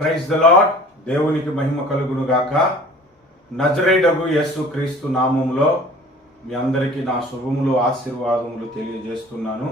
Praise the lord. దేవునికి మహిమ కలుగును గాక. నజరేయుడగు యేసు క్రీస్తు నామములో మీ అందరికీ నా శుభములు ఆశీర్వాదములు తెలియజేస్తున్నాను.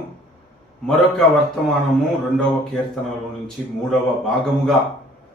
మరొక వర్తమానము 2వ కీర్తనలో నుంచి 3వ భాగముగా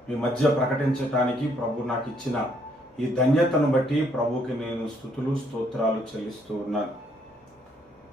మీ మధ్య ప్రకటించటానికి ప్రభు నాకు ఇచ్చిన ఈ ధన్యతను బట్టి ప్రభుకి నేను స్తుతులు స్తోత్రాలు చెల్లిస్తూ ఉన్నాను.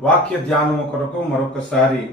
వాక్య ధ్యానము కొరకు మరొకసారి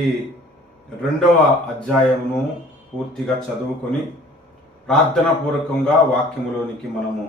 ఈ 2వ అధ్యాయమును పూర్తిగా చదువుకొని ప్రార్థనాపూర్వకంగా వాక్యములోనికి మనము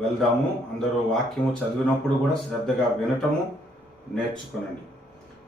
వెళ్దాము. అందరూ వాక్యము చదివినప్పుడు కూడా శ్రద్ధగా వినటము నేర్చుకునండి.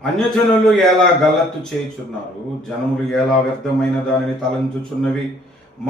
అన్యజనులు ఎలా గల్లత్తు చేయుచున్నారు, జనములు ఎలా వ్యర్థమైన దానిని తలంచుచున్నవి.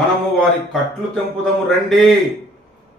మనము వారి కట్లు తెంపుదము రండి,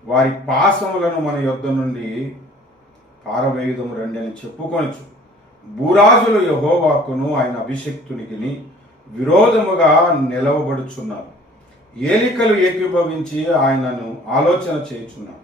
వారి పాశములను మన యొద్ద నుండి పారవేయుదము రండి అని చెప్పుకొనొచ్చు. భూరాజులు యెహోవాకును ఆయన అభిషిక్తునికి విరోధముగా నిలవబడుచున్నారు. ఏలికలు ఏకీభవించి ఆయనను ఆలోచన చేయుచున్నారు.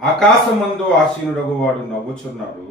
ఆకాశమందు ఆసీనుడగు వాడు నవ్వుచున్నాడు.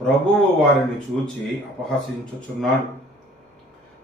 ప్రభువు వారిని చూచి అపహసించుచున్నాడు.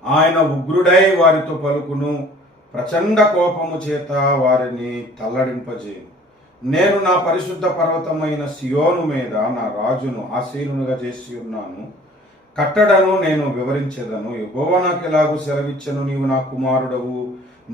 ఆయన ఉగ్రుడై వారితో పలుకును, ప్రచండ కోపము చేత వారిని తల్లడింపజేయును. నేను నా పరిశుద్ధ పర్వతమైన సియోను మీద నా రాజును ఆసీనునిగా చేసి ఉన్నాను. కట్టడను నేను వివరించేదను. యెహోవా నాకెలాగూ సెలవిచ్చెను, నీవు నా కుమారుడవు,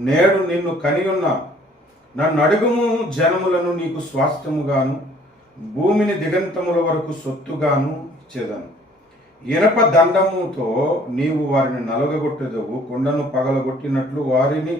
నేడు నిన్ను కనియున్నాను. నన్ను అడుగుము, జనములను నీకు స్వాస్థ్యముగాను భూమిని దిగంతముల వరకు సొత్తుగాను ఇచ్చేదను. ఇనప దండముతో నీవు వారిని నలగగొట్టెదవు. కొండను పగలగొట్టినట్లు వారిని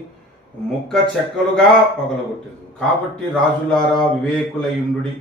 ముక్క చెక్కలుగా పగలగొట్టెదవు. కాబట్టి రాజులారా వివేకులయుండుడి,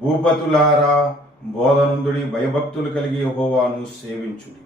భూపతులారా బోధనందుడి, భయభక్తులు కలిగి యెహోవాను సేవించుడి.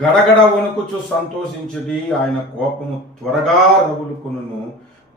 గడగడ వణుకుచు సంతోషించుడి, ఆయన కోపము త్వరగా రగులుకొనును.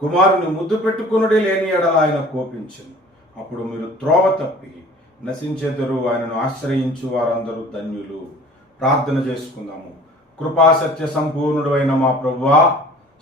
కుమారుని ముద్దు పెట్టుకునుడి, లేని ఎడల ఆయన కోపించును. అప్పుడు మీరు త్రోవ తప్పి నశించెదరు. ఆయనను ఆశ్రయించు వారందరూ ధన్యులు. ప్రార్థన చేసుకుందాము. కృపాసత్య సంపూర్ణుడు అయిన మా ప్రభువా,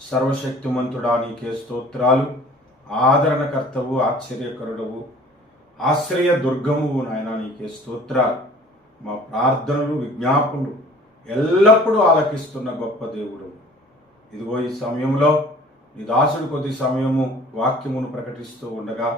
సర్వశక్తిమంతుడా, నీకే స్తోత్రాలు. ఆదరణకర్తవు, ఆశ్చర్యకరుడవు, ఆశ్రయ దుర్గమువు నాయన, నీకే స్తోత్రాలు. మా ప్రార్థనలు విజ్ఞాపనలు ఎల్లప్పుడూ ఆలకిస్తున్న గొప్ప దేవుడు. ఇదిగో ఈ సమయంలో నీ దాసుడు కొద్ది సమయము వాక్యమును ప్రకటిస్తూ ఉండగా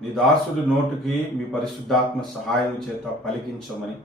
నీ దాసుడి నోటికి మీ పరిశుద్ధాత్మ సహాయం చేత పలికించమని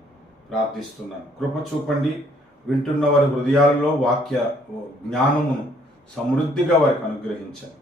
ప్రార్థిస్తున్నాను. కృప చూపండి. వింటున్న వారి హృదయాలలో వాక్య జ్ఞానమును సమృద్ధిగా వారికి అనుగ్రహించండి.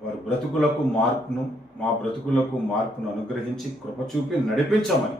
వారి బ్రతుకులకు మార్పును, మా బ్రతుకులకు మార్పును అనుగ్రహించి కృప చూపి నడిపించమని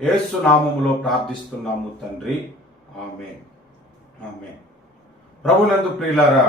యేసు నామములో ప్రార్థిస్తున్నాము తండ్రి. ఆమేన్, ఆమేన్. ప్రభునందు ప్రియులారా,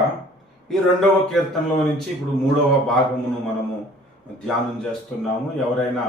ఈ 2వ కీర్తనలో నుంచి ఇప్పుడు 3వ భాగమును మనము ధ్యానం చేస్తున్నాము. ఎవరైనా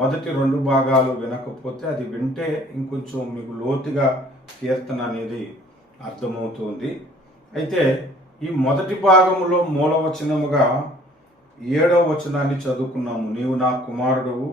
మొదటి 2 భాగాలు వినకపోతే అది వింటే ఇంకొంచెం మీకు లోతుగా కీర్తన అనేది అర్థమవుతుంది. అయితే ఈ మొదటి భాగములో మూలవచనముగా 7వ వచనాన్ని చదువుకున్నాము. నీవు నా కుమారుడవు,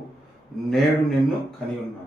నేడు నిన్ను కని ఉన్నాను.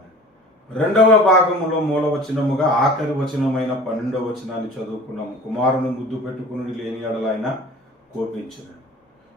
2వ భాగములో మూలవచనముగా ఆఖరి వచనమైన 12వ వచనాన్ని చదువుకున్నాము. కుమారుని ముద్దు పెట్టుకుని లేని ఎడల ఆయన కోపించును.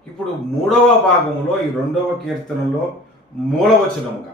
ఇప్పుడు 3వ భాగములో ఈ 2వ కీర్తనలో మూలవచనముగా,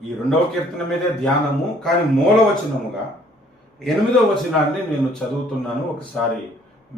ఈ 2వ కీర్తన మీదే ధ్యానము, కానీ మూలవచనముగా 8వ వచనాన్ని నేను చదువుతున్నాను. ఒకసారి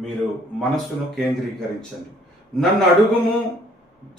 మీరు మనస్సును కేంద్రీకరించండి. నన్ను అడుగుము,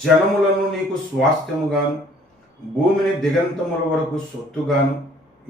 జనములను నీకు స్వాస్థ్యముగాను భూమిని దిగంతముల వరకు సొత్తుగాను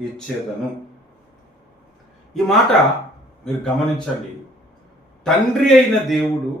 ఇచ్చేదను. ఈ మాట మీరు గమనించండి. తండ్రి అయిన దేవుడు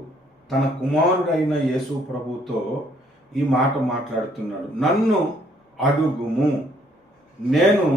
తన కుమారుడైన యేసు ప్రభుతో ఈ మాట మాట్లాడుతున్నాడు. నన్ను అడుగుము, నేను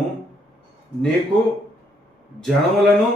నీకు జనములను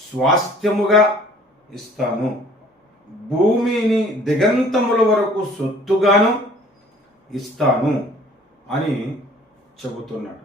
స్వాస్థ్యముగా ఇస్తాను, భూమిని దిగంతముల వరకు సొత్తుగాను ఇస్తాను అని చెబుతున్నాడు.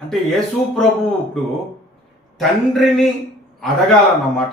అంటే యేసు ప్రభువు ఇప్పుడు తండ్రిని అడగాలన్నమాట.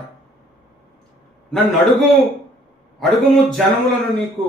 నన్ను అడుగుము, జనములను నీకు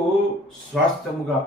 స్వాస్థ్యముగా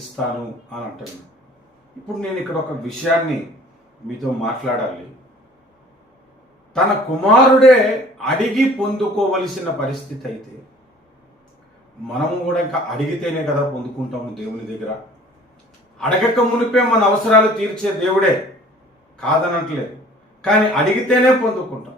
ఇస్తాను అని అంటున్నాడు. ఇప్పుడు నేను ఇక్కడ ఒక విషయాన్ని మీతో మాట్లాడాలి. తన కుమారుడే అడిగి పొందుకోవలసిన పరిస్థితి అయితే మనము కూడా ఇంకా అడిగితేనే కదా పొందుకుంటాము దేవుని దగ్గర. అడగక మునిపే మన అవసరాలు తీర్చే దేవుడే, కాదనట్లేదు. కానీ అడిగితేనే పొందుకుంటాం.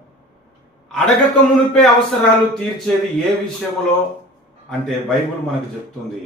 అడగక మునిపే అవసరాలు తీర్చేది ఏ విషయంలో అంటే బైబిల్ మనకు చెప్తుంది.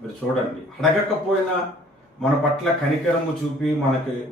మీరు చూడండి, అడగకపోయినా మన పట్ల కనికరము చూపి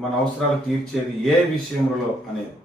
మన అవసరాలు తీర్చేది ఏ విషయంలో అనేది.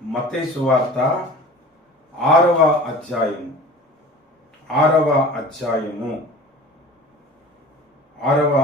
మత్తయి సువార్త 6వ అధ్యాయము 32వ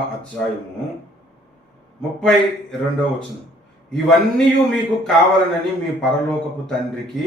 వచనం. ఇవన్నీ మీకు కావాలనని మీ పరలోకపు తండ్రికి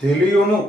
తెలియను.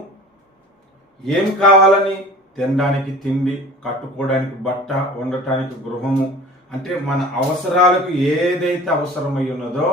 ఏం కావాలని? తినడానికి తిండి, కట్టుకోవడానికి బట్ట, ఉండటానికి గృహము. అంటే మన అవసరాలకు ఏదైతే అవసరమై ఉన్నదో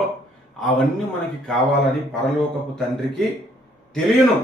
అవన్నీ మనకి కావాలని పరలోకపు తండ్రికి తెలియను.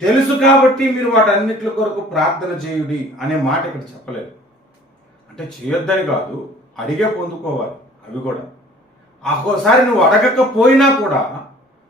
తెలుసు కాబట్టి మీరు వాటన్నిటి కొరకు ప్రార్థన చేయుడి అనే మాట ఇక్కడ చెప్పలేదు. అంటే చేయొద్దని కాదు, అడిగే పొందుకోవాలి. అవి కూడా ఒక్కోసారి నువ్వు అడగకపోయినా కూడా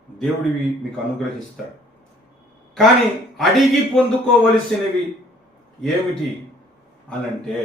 దేవుడివి మీకు అనుగ్రహిస్తాడు. కానీ అడిగి పొందుకోవలసినవి ఏమిటి అనంటే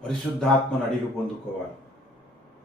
పరిశుద్ధాత్మను అడిగి పొందుకోవాలి.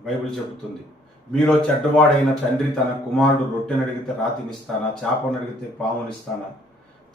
బైబిల్ చెబుతుంది, మీలో చెడ్డవాడైన తండ్రి తన కుమారుడు రొట్టెను అడిగితే రాతినిస్తానా, చేపను అడిగితే పామునిస్తానా?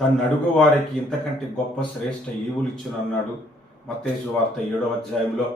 తను అడుగు వారికి ఇంతకంటే గొప్ప శ్రేష్ఠ ఈవులు ఇచ్చునన్నాడు మత్తయి సువార్త 7వ అధ్యాయంలో.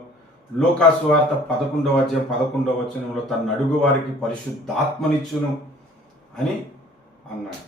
లూకా సువార్త 11వ అధ్యాయం 11వ వచనంలో తను అడుగు వారికి పరిశుద్ధాత్మనిచ్చును అని అన్నాడు.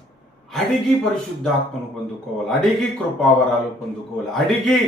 అడిగి పరిశుద్ధాత్మను పొందుకోవాలి, అడిగి కృపావరాలు పొందుకోవాలి, అడిగి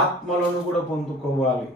ఆత్మలను కూడా పొందుకోవాలి.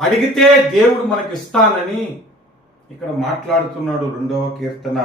అడిగితే దేవుడు మనకి ఇస్తానని ఇక్కడ మాట్లాడుతున్నాడు 2వ కీర్తన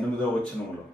8వ వచనంలో.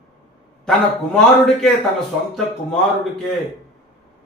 తన కుమారుడికే, తన సొంత కుమారుడికే,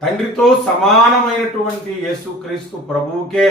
తండ్రితో సమానమైనటువంటి యేసుక్రీస్తు ప్రభువుకే,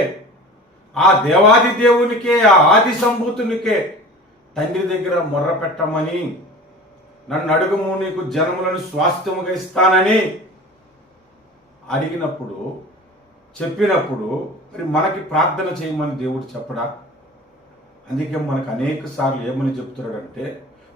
ఆ దేవాది దేవునికే, ఆ ఆది సంభూతునికే తండ్రి దగ్గర మొర్ర పెట్టమని, నన్ను అడుగుము నీకు జనములను స్వాస్థ్యముగా ఇస్తానని అడిగినప్పుడు, చెప్పినప్పుడు మరి మనకి ప్రార్థన చేయమని దేవుడు చెప్పడా? అందుకే మనకు అనేక సార్లు ఏమని చెప్తున్నాడంటే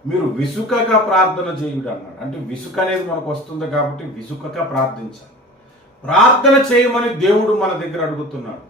మీరు విసుకగా ప్రార్థన చేయుడు అన్నాడు. అంటే విసుక అనేది మనకు వస్తుంది కాబట్టి విసుకగా ప్రార్థించాలి. ప్రార్థన చేయమని దేవుడు మన దగ్గర అడుగుతున్నాడు.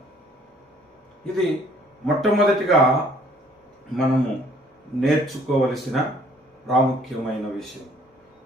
ఇది మొట్టమొదటిగా మనము నేర్చుకోవలసిన ప్రాముఖ్యమైన విషయం.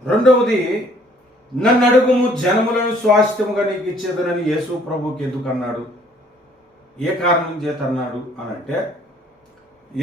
రెండవది, నన్ను అడుగుము జనములను స్వాస్థ్యముగా నీకు ఇచ్చేదనని యేసు ప్రభువుకి ఎందుకు అన్నాడు? ఏ కారణం చేత అన్నాడు అని అంటే,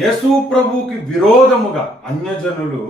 యేసు ప్రభువుకి విరోధముగా అన్యజనులు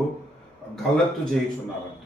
గల్లత్తు చేయుచున్నారంట.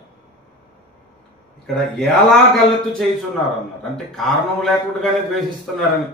ఇక్కడ ఎలా గల్లత్తు చేయుచున్నారన్నారు అంటే కారణం లేకుండానే ద్వేషిస్తున్నారని.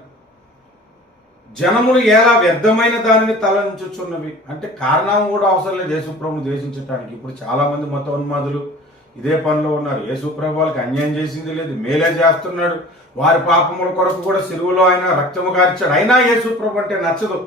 జనములు ఎలా వ్యర్థమైన దానిని తలంచుచున్నవి అంటే కారణం కూడా అవసరం లేదు యేసుప్రభుని ద్వేషించడానికి. ఇప్పుడు చాలా మంది మతోన్మాదులు ఇదే పనిలో ఉన్నారు. యేసుప్రభు వాళ్ళకి అన్యాయం చేసింది లేదు, మేలే చేస్తున్నాడు. వారి పాపముల కొరకు కూడా సిలువలో ఆయన రక్తము గార్చాడు. అయినా యేసుప్రభు అంటే నచ్చదు,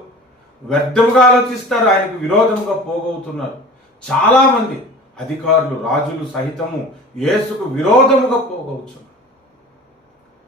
వ్యర్థముగా ఆలోచిస్తారు, ఆయనకు విరోధముగా పోగవుతున్నారు. చాలా మంది అధికారులు, రాజులు సహితము యేసుకు విరోధముగా పోగవుతున్నారు.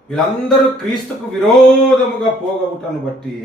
వీళ్ళందరూ క్రీస్తుకు విరోధముగా పోగవుటను బట్టి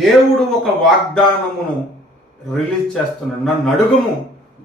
దేవుడు ఒక వాగ్దానమును రిలీజ్ చేస్తున్నాడు. నన్ను అడుగుము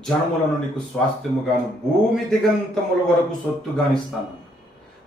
జనములను నీకు స్వాస్థ్యముగాను భూమి దిగంతముల వరకు సొత్తుగానిస్తాను.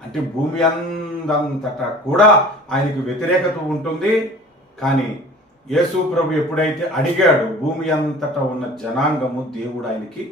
అంటే భూమి అందంతటా కూడా ఆయనకు వ్యతిరేకత ఉంటుంది. కానీ యేసు ప్రభు ఎప్పుడైతే అడిగాడో భూమి అంతటా ఉన్న జనాంగము దేవుడు ఆయనకి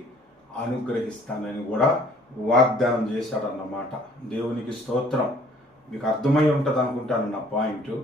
అనుగ్రహిస్తానని కూడా వాగ్దానం చేశాడన్నమాట. దేవునికి స్తోత్రం. మీకు అర్థమై ఉంటుంది అనుకుంటాను నా పాయింట్.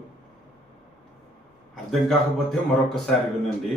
అర్థం కాకపోతే మరొకసారి వినండి.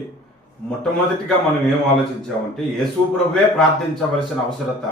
మొట్టమొదటిగా మనం ఏం ఆలోచించామంటే యేసు ప్రభువే ప్రార్థించవలసిన అవసరత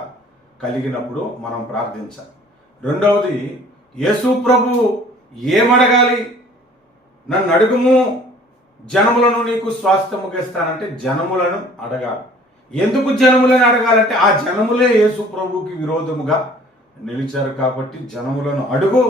కలిగినప్పుడు మనం ప్రార్థించాలి. రెండవది, యేసు ప్రభు ఏమడగాలి? నన్ను అడుగుము జనములను నీకు స్వాస్థ్యముగా ఇస్తానంటే జనములను అడగాలి. ఎందుకు జనములను అడగాలంటే ఆ జనములే యేసు ప్రభుకి విరోధముగా నిలిచారు కాబట్టి జనములను అడుగు,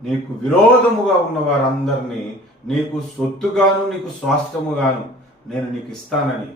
నీకు విరోధముగా ఉన్న వారందరినీ నీకు సొత్తుగాను నీకు స్వాస్థ్యముగాను నేను నీకు ఇస్తానని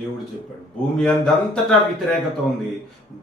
దేవుడు చెప్పాడు. భూమి అందంతటా వ్యతిరేకత ఉంది.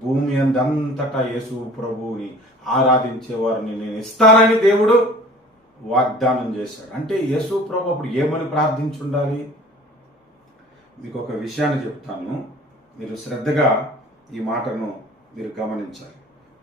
భూమి అందంతటా యేసు ప్రభువుని ఆరాధించే వారిని నేను ఇస్తానని దేవుడు వాగ్దానం చేశాడు. అంటే యేసు ప్రభు అప్పుడు ఏమని ప్రార్థించుండాలి? మీకు ఒక విషయాన్ని చెప్తాను, మీరు శ్రద్ధగా ఈ మాటను మీరు గమనించాలి.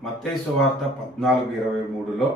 మత్తయి సువార్త 14:23లో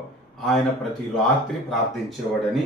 ఆయన ప్రతి రాత్రి ప్రార్థించేవాడని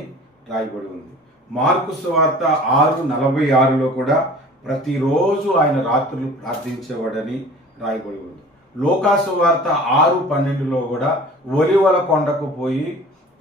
రాయబడి ఉంది. మార్కు సువార్త 6:46లో కూడా ప్రతిరోజు ఆయన రాత్రులు ప్రార్థించేవాడని రాయబడి ఉంది. లూకాసు వార్త 6:12లో కూడా ఒలివల కొండకు పోయి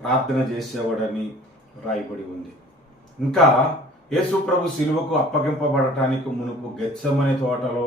ప్రార్థన చేసేవాడని రాయబడి ఉంది. ఇంకా యేసు ప్రభు శిలువకు అప్పగింపబడటానికి మునుపు గెత్సెమనే తోటలో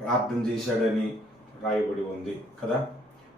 ప్రార్థన చేశాడని రాయబడి ఉంది కదా.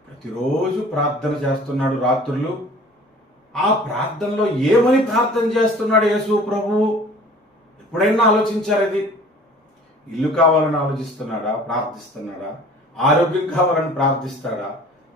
ప్రతిరోజు ప్రార్థన చేస్తున్నాడు రాత్రులు. ఆ ప్రార్థనలో ఏమని ప్రార్థన చేస్తున్నాడు యేసు ప్రభువు? ఎప్పుడైనా ఆలోచించారు? ఇది ఇల్లు కావాలని ఆలోచిస్తున్నాడా? ప్రార్థిస్తున్నాడా? ఆరోగ్యం కావాలని ప్రార్థిస్తాడా?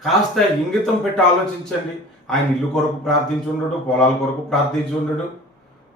కాస్త ఇంగితం పెట్టి ఆలోచించండి. ఆయన ఇల్లు కొరకు ప్రార్థించి ఉండడు, పొలాల కొరకు ప్రార్థించి ఉండడు,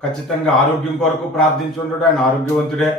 ఖచ్చితంగా ఆరోగ్యం కొరకు ప్రార్థించి ఉండడు. ఆయన ఆరోగ్యవంతుడే.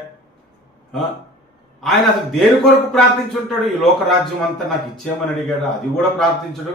ఆయన అసలు దేని కొరకు ప్రార్థించి ఉంటాడు? ఈ లోకరాజ్యం అంతా నాకు ఇచ్చేయమని అడిగాడు, అది కూడా ప్రార్థించడు.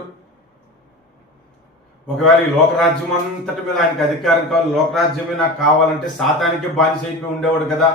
ఒకవేళ ఈ లోకరాజ్యం అంతటి మీద ఆయనకు అధికారం కావాలి, లోకరాజ్యమే నాకు కావాలంటే సాతానికి బానిస అయిపోయి ఉండేవాడు కదా.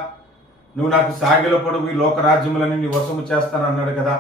నువ్వు నాకు సాగిల పొడుగు ఈ లోకరాజ్యములని నీ వశము చేస్తాను అన్నాడు కదా.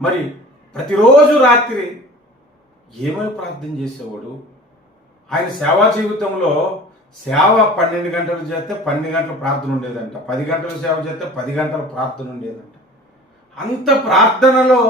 మరి ప్రతిరోజు రాత్రి ఏమని ప్రార్థన చేసేవాడు? ఆయన సేవా జీవితంలో సేవ 12 గంటలు చేస్తే 12 గంటల ప్రార్థన ఉండేదంట, 10 గంటలు సేవ చేస్తే 10 గంటల ప్రార్థన ఉండేదంట. అంత ప్రార్థనలో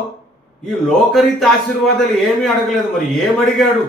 ఈ లోకరీత ఆశీర్వాదాలు ఏమీ అడగలేదు. మరి ఏమడిగాడు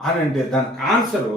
అని అంటే దానికి ఆన్సరు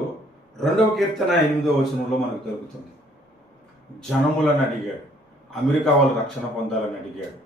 2వ కీర్తన 8వ వచనంలో మనకు దొరుకుతుంది. జనములను అడిగాడు, అమెరికా వాళ్ళు రక్షణ పొందాలని అడిగాడు,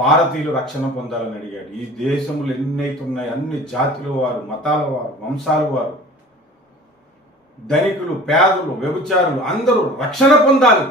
భారతీయులు రక్షణ పొందాలని అడిగాడు. ఈ దేశములు ఎన్నైతే ఉన్నాయి అన్ని జాతుల వారు, మతాల వారు, వంశాల వారు, ధనికులు, పేదలు, వ్యభిచారులు అందరూ రక్షణ పొందాలి.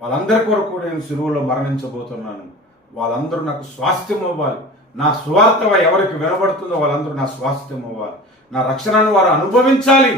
వాళ్ళందరి కొరకు నేను సిలువలో మరణించబోతున్నాను, వాళ్ళందరూ నాకు స్వాస్థ్యం అవ్వాలి, నా సువార్త ఎవరికి వినబడుతుందో వాళ్ళందరూ నా స్వాస్థ్యం అవ్వాలి, నా రక్షణను వారు అనుభవించాలి,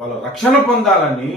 వాళ్ళ రక్షణ పొందాలని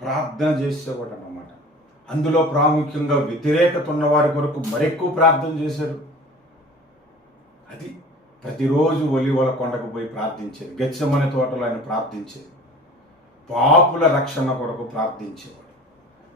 ప్రార్థన చేసేవాడు అన్నమాట. అందులో ప్రాముఖ్యంగా వ్యతిరేకత ఉన్న వారి కొరకు మరెక్కువ ప్రార్థన చేశాడు. అది ప్రతిరోజు ఒలివల కొండకు పోయి ప్రార్థించేది, గెత్సెమనే తోటలో ఆయన ప్రార్థించేది, పాపుల రక్షణ కొరకు ప్రార్థించేవాడు.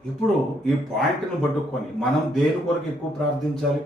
ఇప్పుడు ఈ పాయింట్ను పట్టుకొని మనం దేని కొరకు ఎక్కువ ప్రార్థించాలి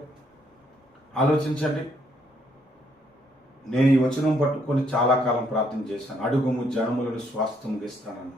ఆలోచించండి. నేను ఈ వచనం పట్టుకొని చాలా కాలం ప్రార్థన చేశాను. అడుగుము జనములను స్వాస్థ్యముగా ఇస్తానని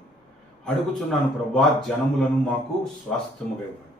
అడుగుచున్నాను ప్రభువా, జనములను మాకు స్వాస్థ్యముగా ఇవ్వండి.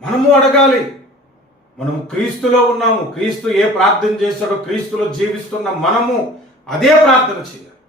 మనము అడగాలి. మనము క్రీస్తులో ఉన్నాము, క్రీస్తు ఏ ప్రార్థన చేశాడో క్రీస్తులో జీవిస్తున్న మనము అదే ప్రార్థన చేయాలి.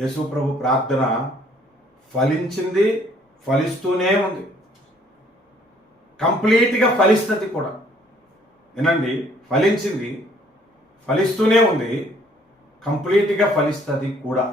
యేసు ప్రభు ప్రార్థన ఫలించింది, ఫలిస్తూనే ఉంది, కంప్లీట్గా ఫలిస్తుంది కూడా. వినండి, ఫలించింది, ఫలిస్తూనే ఉంది, కంప్లీట్గా ఫలిస్తుంది కూడా.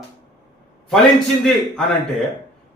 ఫలించింది అనంటే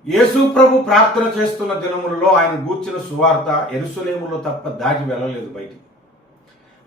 యేసు ప్రభు ప్రార్థన చేస్తున్న దినములలో ఆయన గూర్చిన సువార్త యెరూషలేములో తప్ప దాటి వెళ్ళలేదు బయటికి.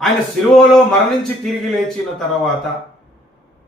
ఆయన శిలువలో మరణించి తిరిగి లేచిన తర్వాత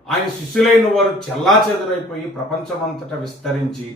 ఆయన శిష్యులైన వారు చెల్లాచెదురైపోయి ప్రపంచమంతటా విస్తరించి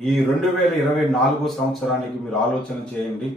ఈ 2024 సంవత్సరానికి మీరు ఆలోచన చేయండి,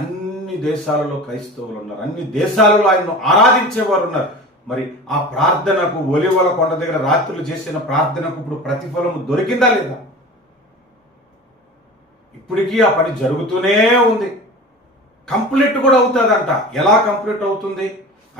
అన్ని దేశాలలో క్రైస్తవులు ఉన్నారు, అన్ని దేశాలలో ఆయన్ను ఆరాధించేవారు ఉన్నారు. మరి ఆ ప్రార్థనకు ఒలివల కొండ దగ్గర రాత్రులు చేసిన ప్రార్థనకు ఇప్పుడు ప్రతిఫలం దొరికిందా లేదా? ఇప్పటికీ ఆ పని జరుగుతూనే ఉంది. కంప్లీట్ కూడా అవుతుందంట. ఎలా కంప్లీట్ అవుతుంది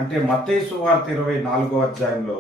అంటే మత్తయి సువార్త 24వ అధ్యాయంలో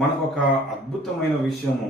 మనకు ఒక అద్భుతమైన విషయము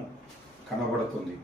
కనబడుతుంది.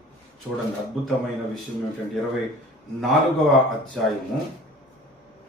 చూడండి, అద్భుతమైన విషయం ఏమిటంటే 24వ అధ్యాయము,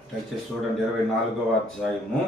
దయచేసి చూడండి, 24వ అధ్యాయము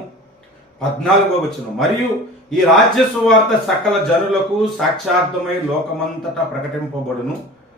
14వ వచనం. మరియు ఈ రాజ్య సువార్త సకల జనులకు సాక్షార్థమై లోకమంతటా ప్రకటింపబడును,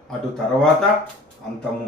అటు తర్వాత అంతము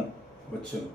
వచ్చును.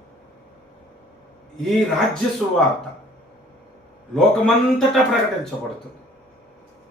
ఈ రాజ్య సువార్త లోకమంతటా ప్రకటించబడుతుంది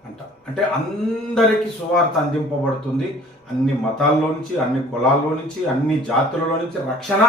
అంట. అంటే అందరికీ సువార్త అందింపబడుతుంది. అన్ని మతాల్లో నుంచి, అన్ని కులాల్లో నుంచి, అన్ని జాతులలో నుంచి రక్షణ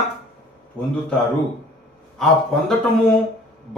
పొందుతారు. ఆ పొందటము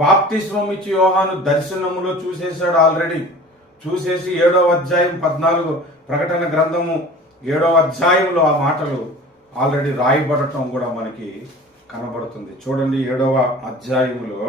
బాప్తిస్మం ఇచ్చి యోహాను దర్శనములో చూసేశాడు ఆల్రెడీ. చూసేసి 7వ అధ్యాయం 14 ప్రకటన గ్రంథము 7వ అధ్యాయంలో ఆ మాటలు ఆల్రెడీ రాయబడటం కూడా మనకి కనబడుతుంది. చూడండి, 7వ అధ్యాయంలో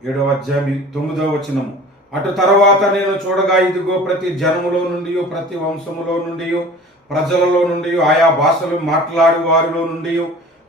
7వ అధ్యాయం 9వ వచనము. అటు తర్వాత నేను చూడగా ఇదిగో ప్రతి జనములో నుండి, ప్రతి వంశములో నుండి, ప్రజలలో నుండి, ఆయా భాషలు మాట్లాడు వారిలో నుండి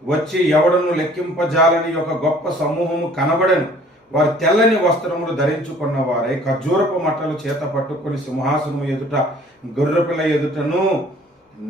వచ్చి ఎవడను లెక్కింపజాలని ఒక గొప్ప సమూహము కనబడను. వారు తెల్లని వస్త్రములు ధరించుకున్న వారే ఖర్జూరపు మట్టలు చేత పట్టుకొని సింహాసనము ఎదుట, గొర్రెపిల్ల ఎదుటను,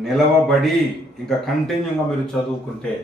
నిలవబడి ఇంకా కంటిన్యూగా మీరు చదువుకుంటే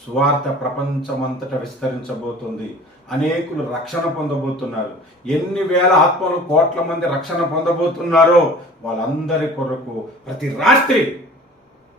సువార్త ప్రపంచమంతటా విస్తరించబోతుంది. అనేకులు రక్షణ పొందబోతున్నారు. ఎన్ని వేల ఆత్మలు, కోట్ల మంది రక్షణ పొందబోతున్నారో వాళ్ళందరి కొరకు ప్రతి రాత్రి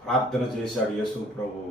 ప్రార్థన చేశాడు యేసు ప్రభు.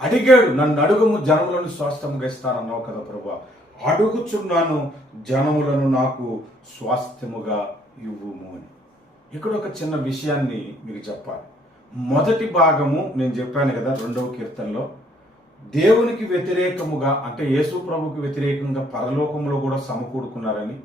అడిగాడు, నన్ను అడుగుము జనములను స్వాస్థ్యముగా ఇస్తానన్నావు కదా ప్రభు, అడుగుచున్నాను జనములను నాకు స్వాస్థ్యముగా ఇవ్వుము అని. ఇక్కడ ఒక చిన్న విషయాన్ని మీకు చెప్పాలి. మొదటి భాగము నేను చెప్పాను కదా, 2వ కీర్తనలో దేవునికి వ్యతిరేకముగా అంటే యేసు ప్రభుకి వ్యతిరేకంగా పరలోకంలో కూడా సమకూడుకున్నారని,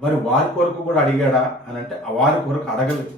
మరి వారి కొరకు కూడా అడిగాడా అని అంటే వారి కొరకు అడగలేదు,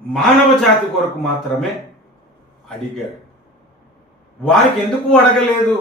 మానవ జాతి కొరకు మాత్రమే అడిగాడు. వారికి ఎందుకు అడగలేదు?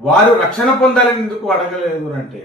వారు రక్షణ పొందాలని ఎందుకు అడగలేదు అంటే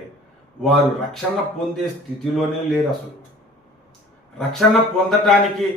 వారు రక్షణ పొందే స్థితిలోనే లేరు. అసలు రక్షణ పొందటానికి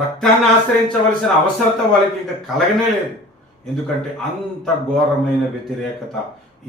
రక్తాన్ని ఆశ్రయించవలసిన అవసరత వాళ్ళకి ఇంకా కలగనే లేదు. ఎందుకంటే అంత ఘోరమైన వ్యతిరేకత.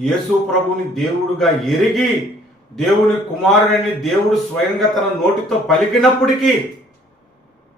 యేసు ప్రభుని దేవుడుగా ఎరిగి దేవుని కుమారుడిని దేవుడు స్వయంగా తన నోటితో పలికినప్పటికీ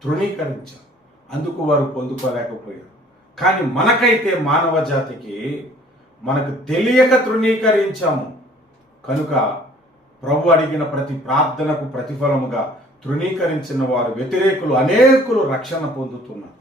తృణీకరించారు. అందుకు వారు పొందుకోలేకపోయారు. కానీ మనకైతే మానవ జాతికి మనకు తెలియక తృణీకరించాము కనుక ప్రభు అడిగిన ప్రతి ప్రార్థనకు ప్రతిఫలముగా తృణీకరించిన వారు వ్యతిరేకులు అనేకులు రక్షణ పొందుతున్నారు.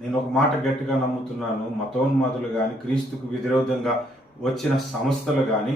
నేను ఒక మాట గట్టిగా నమ్ముతున్నాను, మతోన్మాదులు కానీ క్రీస్తుకు విరోధంగా వచ్చిన సంస్థలు కానీ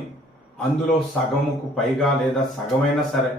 అందులో సగముకు పైగా లేదా సగమైనా సరే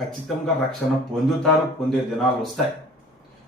ఖచ్చితంగా రక్షణ పొందుతారు, పొందే దినాలు వస్తాయి.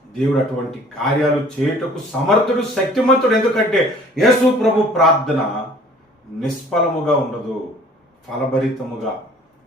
దేవుడు అటువంటి కార్యాలు చేయుటకు సమర్థుడు, శక్తిమంతుడు. ఎందుకంటే యేసు ప్రభు ప్రార్థన నిష్ఫలముగా ఉండదు, ఫలభరితముగా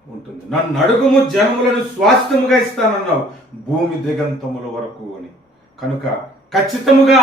ఉంటుంది. నన్ను అడుగుము జనములను స్వాస్థ్యముగా ఇస్తానన్నావు భూమి దిగంతముల వరకు అని. కనుక ఖచ్చితముగా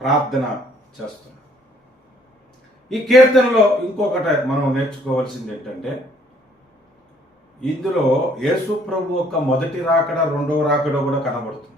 ప్రార్థన చేస్తున్నాడు. ఈ కీర్తనలో ఇంకొకటి మనం నేర్చుకోవాల్సింది ఏంటంటే, ఇందులో యేసు ప్రభు యొక్క మొదటి రాకడ, 2వ రాకడ కూడా కనబడుతుంది.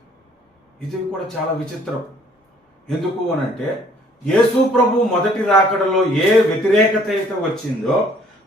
ఇది కూడా చాలా విచిత్రం. ఎందుకు అనంటే యేసు ప్రభు మొదటి రాకడలో ఏ వ్యతిరేకత అయితే వచ్చిందో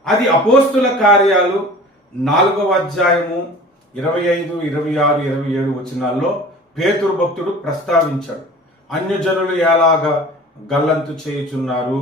అది అపోస్తుల కార్యాలు 4వ అధ్యాయము 25, 26, 27 వచనాల్లో పేతురు భక్తుడు ప్రస్తావించాడు. అన్యజనులు ఎలాగా గల్లంతు చేయుచున్నారు,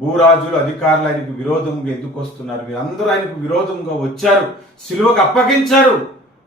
భూరాజులు అధికారులు ఆయనకు విరోధంగా ఎందుకు వస్తున్నారు, వీరందరూ ఆయనకు విరోధంగా వచ్చారు, సిలువకు అప్పగించారు,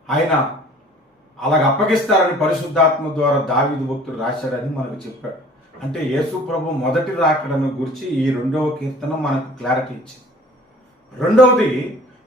ఆయన అలాగ అప్పగిస్తారని పరిశుద్ధాత్మ ద్వారా దావీదు భక్తుడు రాశాడని మనకు చెప్పాడు. అంటే యేసు ప్రభు మొదటి రాకడను గురించి ఈ 2వ కీర్తన మనకు క్లారిటీ ఇచ్చింది. రెండవది,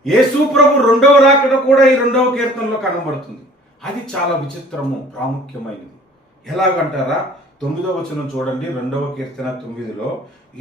యేసు ప్రభు 2వ రాకడ కూడా ఈ 2వ కీర్తనలో కనబడుతుంది. అది చాలా విచిత్రము, ప్రాముఖ్యమైనది. ఎలాగంటారా, 9వ వచనం చూడండి. 2వ కీర్తన 9లో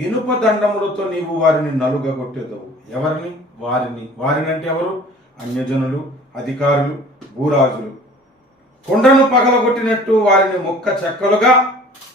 ఇనుప దండములతో నీవు వారిని నలుగగొట్టేదవు. ఎవరిని? వారిని అంటే ఎవరు? అన్యజనులు, అధికారులు, భూరాజులు. కొండను పగలగొట్టినట్టు వారిని ముక్క చెక్కలుగా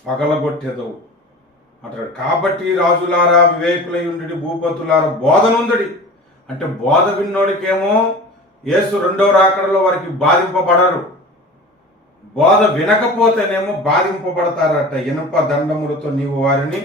పగలగొట్టేదవు అంటాడు. కాబట్టి రాజులారా వివేకులై ఉండి భూపతులారా బోధనుందుడి. అంటే బోధ విన్నోడికేమో యేసు 2వ రాకడలో వారికి బాధింపబడరు, బోధ వినకపోతేనేమో బాధింపబడతారట. ఇనుప దండములతో నీవు వారిని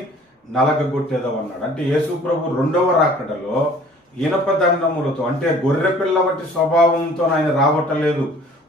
నలగగొట్టేదవు అన్నాడు. అంటే యేసు ప్రభు 2వ రాకడలో ఇనుప దండములతో, అంటే గొర్రె పిల్ల వంటి స్వభావంతో ఆయన రావటలేదు,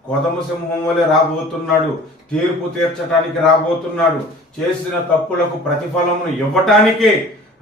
కొదమ సింహం వలె రాబోతున్నాడు, తీర్పు తీర్చటానికి రాబోతున్నాడు, చేసిన తప్పులకు ప్రతిఫలమును ఇవ్వటానికే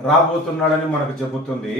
రాబోతున్నాడని మనకు చెబుతుంది.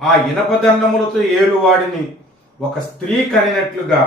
ఆ ఇనపదండములతో ఏలువాడిని ఒక స్త్రీ కనినట్లుగా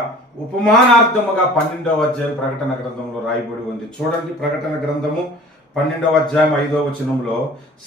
ఉపమానార్థముగా 12వ అధ్యాయం ప్రకటన గ్రంథంలో రాయబడి ఉంది. చూడండి, ప్రకటన గ్రంథము 12వ అధ్యాయం 5వ వచనంలో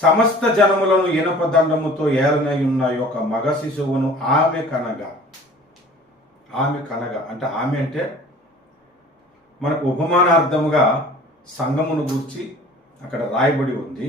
సమస్త జనములను ఇనపదండముతో ఏలనై ఉన్న ఒక మగ శిశువును ఆమె కనగా అంటే ఆమె అంటే మనకు ఉపమానార్థముగా సంఘమును గూర్చి అక్కడ రాయబడి ఉంది.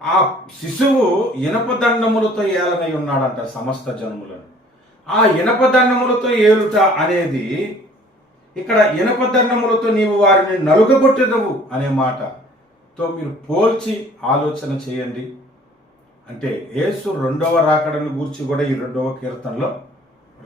ఆ శిశువు ఇనపదండములతో ఏలనై ఉన్నాడంట సమస్త జనములను. ఆ ఇనపదండములతో ఏలుట అనేది ఇక్కడ ఇనపదండములతో నీవు వారిని నలుగగొట్టెదవు అనే మాటతో మీరు పోల్చి ఆలోచన చేయండి. అంటే యేసు 2వ రాకడను గూర్చి కూడా ఈ 2వ కీర్తనలో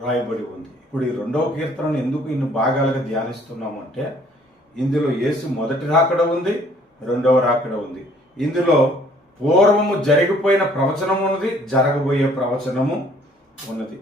రాయబడి ఉంది. ఇప్పుడు ఈ 2వ కీర్తనను ఎందుకు ఇన్ని భాగాలుగా ధ్యానిస్తున్నాము అంటే, ఇందులో యేసు మొదటి రాకడ ఉంది, 2వ రాకడ ఉంది. ఇందులో పూర్వము జరిగిపోయిన ప్రవచనము ఉన్నది, జరగబోయే ప్రవచనము ఉన్నది.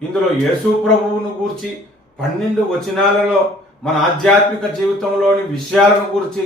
ఇందులో యేసు ప్రభువును గూర్చి 12 వచనాలలో మన ఆధ్యాత్మిక జీవితంలోని విషయాలను గురించి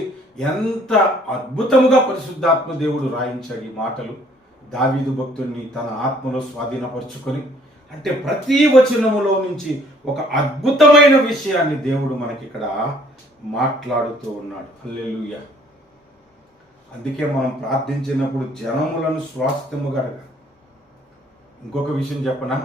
ఎంత అద్భుతముగా పరిశుద్ధాత్మ దేవుడు రాయించాడు ఈ మాటలు. దావీదు భక్తుడిని తన ఆత్మలో స్వాధీనపరుచుకొని, అంటే ప్రతి వచనములో నుంచి ఒక అద్భుతమైన విషయాన్ని దేవుడు మనకి ఇక్కడ మాట్లాడుతూ ఉన్నాడు. హల్లెలూయా. అందుకే మనం ప్రార్థించినప్పుడు జనములను స్వాస్థ్యముగా అడగాలి. ఇంకొక విషయం చెప్పనా,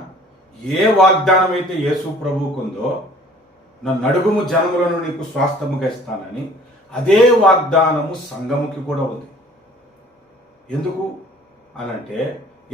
ఏ వాగ్దానం అయితే యేసు ప్రభువుకుందో, నన్ను అడుగుము జనములను నీకు స్వాస్థ్యముగా ఇస్తానని, అదే వాగ్దానము సంఘముకి కూడా ఉంది. ఎందుకు అనంటే,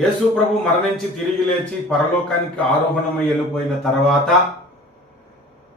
యేసు ప్రభు మరణించి తిరిగి లేచి పరలోకానికి ఆరోహణమై వెళ్ళిపోయిన తర్వాత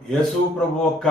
యేసు ప్రభు యొక్క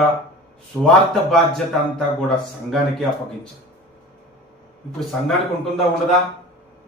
స్వార్థ బాధ్యత అంతా కూడా సంఘానికి అప్పగించారు. ఇప్పుడు సంఘానికి ఉంటుందా ఉండదా?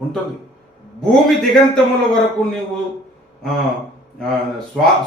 ఉంటుంది. భూమి దిగంతముల వరకు నీవు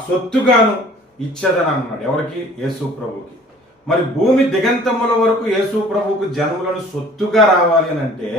సొత్తుగాను ఇచ్చేదని అన్నాడు. ఎవరికి? యేసు ప్రభుకి. మరి భూమి దిగంతముల వరకు యేసు ప్రభుకు జనములను సొత్తుగా రావాలి అని అంటే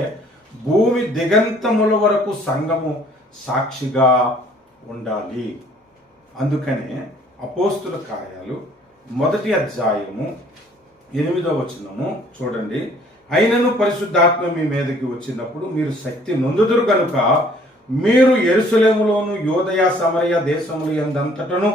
భూమి దిగంతముల వరకు సంఘము సాక్షిగా ఉండాలి. అందుకనే అపోస్తుల కార్యాలు 1వ అధ్యాయము 8వ వచనము చూడండి. అయినను పరిశుద్ధాత్మ మీ మీదకి వచ్చినప్పుడు మీరు శక్తి నొందుదురు కనుక మీరు యెరూషలేములోను యోదయ సమరయ దేశములు యందంతటను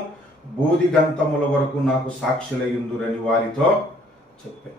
బూదిగంతముల వరకు నాకు సాక్షులయ్యుందురని వారితో చెప్పారు.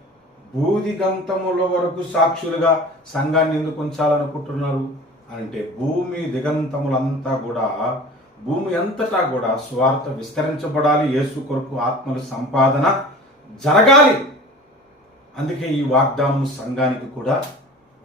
బూదిగంతముల వరకు సాక్షులుగా సంఘాన్ని ఎందుకు ఉంచాలనుకుంటున్నారు అంటే భూమి దిగంతములంతా కూడా, భూమి అంతటా కూడా స్వార్థ విస్తరించబడాలి, యేసు కొరకు ఆత్మల సంపాదన జరగాలి. అందుకే ఈ వాగ్దానం సంఘానికి కూడా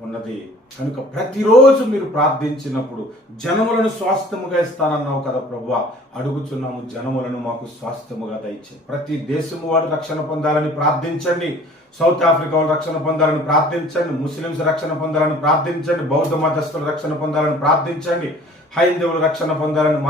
ఉన్నది. కనుక ప్రతిరోజు మీరు ప్రార్థించినప్పుడు జనములను స్వాస్థ్యముగా ఇస్తానన్నావు కదా ప్రభువా, అడుగుచున్నాము జనములను మాకు స్వాస్థ్యముగా దయచేయి. ప్రతి దేశము వాడు రక్షణ పొందాలని ప్రార్థించండి. సౌత్ ఆఫ్రికా వాళ్ళు రక్షణ పొందాలని ప్రార్థించండి. ముస్లింస్ రక్షణ పొందాలని ప్రార్థించండి. బౌద్ధ మతస్థులు రక్షణ పొందాలని ప్రార్థించండి. హైందవులు రక్షణ పొందాలని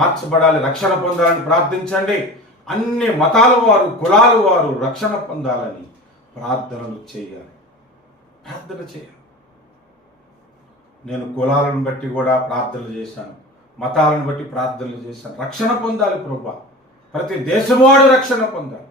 మార్చబడాలి, రక్షణ పొందాలని ప్రార్థించండి. అన్ని మతాల వారు, కులాల వారు రక్షణ పొందాలని ప్రార్థనలు చేయాలి. ప్రార్థన చేయాలి. నేను కులాలను బట్టి కూడా ప్రార్థనలు చేశాను, మతాలను బట్టి ప్రార్థనలు చేశాను. రక్షణ పొందాలి ప్రభువా, ప్రతి దేశవాడు రక్షణ పొందాలి.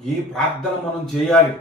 ఈ ప్రార్థన మనం చేయాలి.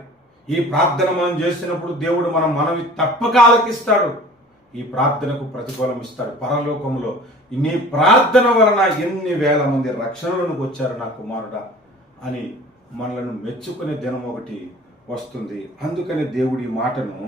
ఈ ప్రార్థన మనం చేసినప్పుడు దేవుడు మనం మనవి తప్పక ఆలకిస్తాడు. ఈ ప్రార్థనకు ప్రతిఫలం ఇస్తాడు పరలోకంలో. నీ ప్రార్థన వలన ఎన్ని వేల మంది రక్షణలోనికి వచ్చారు నా కుమారుడా అని మనలను మెచ్చుకునే దినం ఒకటి వస్తుంది. అందుకని దేవుడి మాటను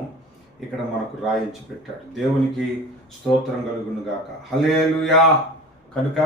ఇక్కడ మనకు రాయించి పెట్టాడు. దేవునికి స్తోత్రం కలుగును గాక. హల్లెలూయా. కనుక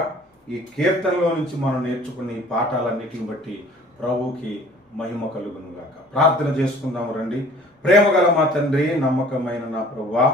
ఈ కీర్తనలో నుంచి మనం నేర్చుకున్న ఈ పాఠాలన్నిటిని బట్టి ప్రభువుకి మహిమ కలుగును గాక. ప్రార్థన చేసుకుందాము రండి. ప్రేమగల మా తండ్రి, నమ్మకమైన నా ప్రభువా,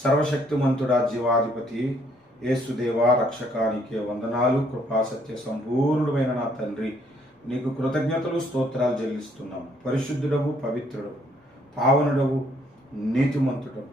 సర్వశక్తిమంతుడా, జీవాధిపతి యేసుదేవా, రక్షకానికే వందనాలు. కృపా సత్య సంపూర్ణుడైన నా తండ్రి, నీకు కృతజ్ఞతలు స్తోత్రాలు చెల్లిస్తున్నాము. పరిశుద్ధుడవు, పవిత్రుడవు, పావనుడవు, నీతిమంతుడవు,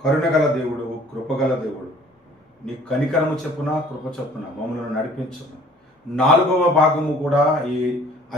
కరుణగల దేవుడవు, కృపగల దేవుడు. నీ కనికరము చెప్పున, కృప చెప్పున మమ్మల్ని నడిపించను. 4వ భాగము కూడా ఈ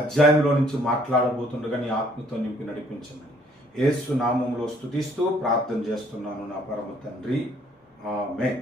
అధ్యాయంలో నుంచి మాట్లాడబోతుండగా నీ ఆత్మతో నింపి నడిపించమని యేసు నామములో స్తుతిస్తూ ప్రార్థన చేస్తున్నాను నా పరమ తండ్రి. Amen.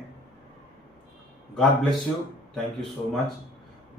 God bless you. Thank you so much.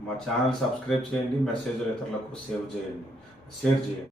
మా ఛానల్ సబ్స్క్రైబ్ చేయండి, మెసేజ్లు ఇతరులకు షేర్ చేయండి.